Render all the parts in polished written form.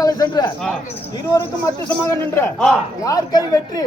தலை சென்ற இருவருக்கும் மத்தியசமாக நின்ற யார் கை வெற்றி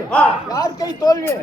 யார் கை தோல்வி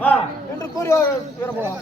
என்று கூறி விரும்பலாம்.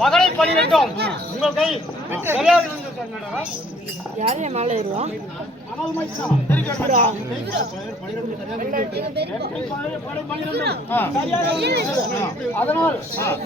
மகளை பணி வேண்டும் உங்கள் கை யாரையும் மேலே ஏறுவோம். அதனால்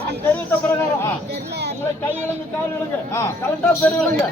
நான் தெரிவித்த பிரகாரம் உங்களை கை விலங்கு கால் விலங்கு கலண்டா பெரு விலங்கு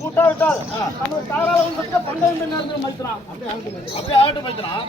கூட்டாவிட்டால் நம்ம தாராளம் பண்டைய நடந்து மைத்தான் அப்படியே ஆகட்டும் மைத்தான்.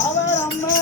அவர் அம்மா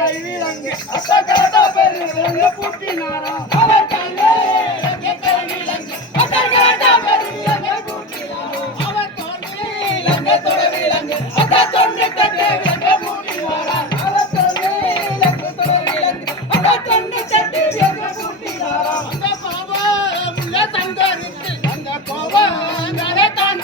கைவிலங்கு அத்தகட பெருவிலங்கு புட்டினாரா அவர் கைவிலங்கு கைவிலங்கு அத்தகட பெருவிலங்கு புட்டினாரா அவர் தோல்விலங்கு தொலைவிலங்கு அத்த தொன்று கட்டவிலங்கு புட்டினாரா அவர் தோல்விலங்கு தொலைவிலங்கு அத்த தொன்று கட்டவிலங்கு புட்டினாரா அந்த கோபம் உள்ள தங்கருக்கு அந்த கோபம் நட தான்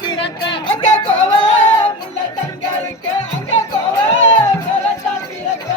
பிறக்க அந்த கோபம் உள்ள தங்கருக்கு அந்த கோபம் நட தான் பிறக்க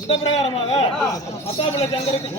இந்த பிரகாரமாக அத்தாபிள்ளை சங்கருக்கு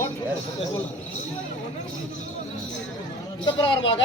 இந்த பிரகாரமாக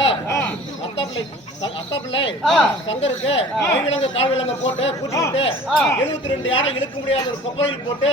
அத்தாபிள்ளை சங்கருக்கு கைவிலங்கு கால் விலங்கு போட்டு கூட்டிட்டு 72 யானை இழுக்க முடியாத ஒரு கொப்பரையில் போட்டு